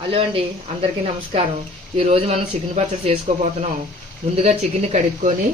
Hello అండి, అందరికీ నమస్కారం. ఈరోజు మనం చికెన్ పచ్చడి చేసుకోబోతున్నాం. ముందుగా చికెన్ కడుక్కొని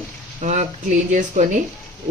క్లీన్ చేసుకొని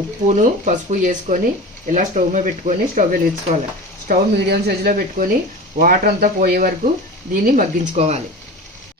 ఉప్పును పసుపు వేసుకొని ఇలా స్టవ్ మీద పెట్టుకొని స్టవ్ వెలిగించుకోవాలి. స్టవ్ మీడియం సైజులో పెట్టుకొని వాటర్ అంతా పోయే వరకు దీన్ని మగ్గించుకోవాలి.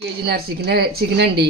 కేజీన్నర చికెన్ అండి.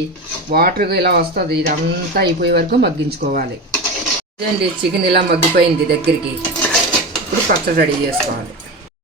వాటర్ ఇలా వస్తుంది, ఇదంతా అయిపోయే వరకు మగ్గించుకోవాలి. ఇదండి చికెన్ ఇలా మగ్గిపోయింది దగ్గరికి. ఇప్పుడు పచ్చడి రెడీ చేసుకోవాలి.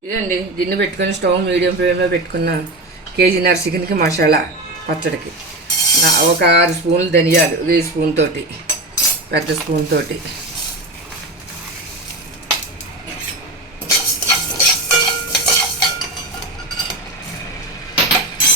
ఇదండి గిన్నె పెట్టుకొని స్టవ్ మీడియం ఫ్లేమ్లో పెట్టుకున్న కేజీన్నర చికెన్కి మసాలా పచ్చడికి ఒక 6 స్పూన్లు ధనియాలు, ఈ స్పూన్ తోటి పెద్ద స్పూన్ తోటి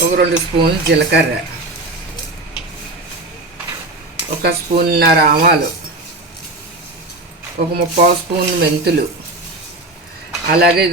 ఒక 2 స్పూన్లు జీలకర్ర, ఒక స్పూన్నర ఆవాలు, ఒక 3/4 స్పూన్ మెంతులు, అలాగే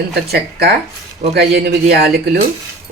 ఇంత చెక్క, ఒక 8 యాలకులు,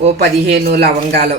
ఓ 15 లవంగాలు,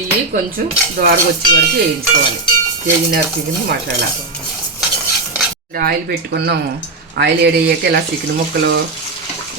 ఇవి కొంచెం దోరగా వచ్చే వరకు వేయించుకోవాలి. కేజీన్నర చికెన్ మసాలా. ఆయిల్ పెట్టుకున్నాము. ఆయిల్ వేడయ్యాక ఇలా చికెన్ ముక్కలు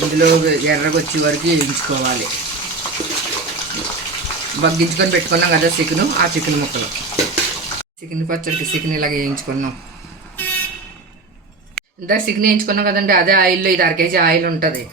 ఇందులో ఎర్రగా వచ్చే వరకు వేయించుకోవాలి. బగ్గించుకొని పెట్టుకున్నాం కదా చికెను, ఆ చికెన్ ముక్కలు చికెన్ పచ్చడికి చికెన్ ఇలాగ వేయించుకున్నాం. ఇందాక చికెన్ వేయించుకున్నాం కదండి, అదే ఆయిల్లో ఇది 1/2 కేజీ ఆయిల్ ఉంటుంది.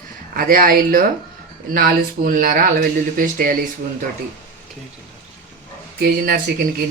అదే ఆయిల్లో 4 స్పూన్లన్నర అల్లం వెల్లుల్లి పేస్ట్ వేయాలి. ఈ స్పూన్ తోటి కేజీన్నర చికెన్కి.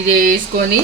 ఇది వేసుకొని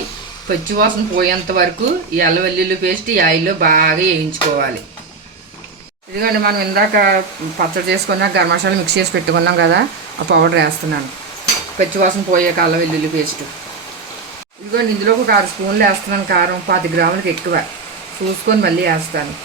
పచ్చివాసన పోయేంత వరకు ఈ అల్లం వెల్లుల్లి పేస్ట్ ఈ ఆయిల్లో బాగా వేయించుకోవాలి. ఇదిగోండి మనం ఇందాక పచ్చడి చేసుకున్నాక గరం మసాలా మిక్స్ చేసి పెట్టుకున్నాం కదా, ఆ పౌడర్ వేస్తున్నాను. పచ్చివాసన పోయాక అల్లం వెల్లుల్లి పేస్ట్. ఇదిగోండి ఇందులో ఒక 6 స్పూన్లు వేస్తున్నాను. కారం 10 గ్రాములకు ఎక్కువ చూసుకొని మళ్ళీ వేస్తాను.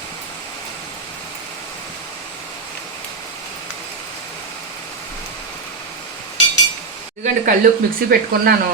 ఎందుకంటే కళ్ళు మిక్సీ పెట్టుకున్నాను.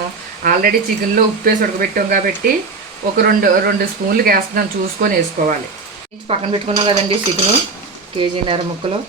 ఆల్రెడీ చికెన్లో ఉప్పు వేసి ఉడకబెట్టాం కాబట్టి ఒక 2 స్పూన్లకి వేస్తున్నాను. చూసుకొని వేసుకోవాలి. పక్కన పెట్టుకున్నాం కదండి చికెను కేజీన్నర ముక్కలు.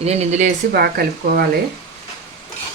ఇదే ఇందులో వేసి బాగా కలుపుకోవాలి.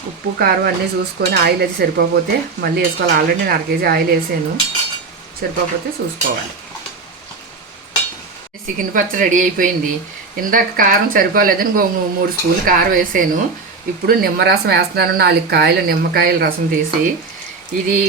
ఉప్పు కారం అన్నీ చూసుకొని ఆయిల్ అది సరిపోతే మళ్ళీ వేసుకోవాలి. ఆల్రెడీ నేను 1/2 కేజీ ఆయిల్ వేసాను, సరిపోతే చూసుకోవాలి. చికెన్ పచ్చడి రెడీ అయిపోయింది. ఇందాక కారం సరిపోలేదని 3 స్పూన్లు కారం వేసాను. ఇప్పుడు నిమ్మరసం వేస్తున్నాను. 4 కాయలు నిమ్మకాయల రసం తీసి. ఇది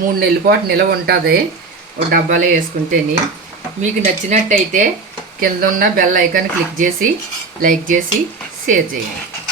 3 నెలల పాటు నిలవ ఉంటుంది ఒక డబ్బాలో వేసుకుంటేని. మీకు నచ్చినట్టయితే కింద ఉన్న బెల్ ఐకాన్ క్లిక్ చేసి లైక్ చేసి షేర్ చేయండి.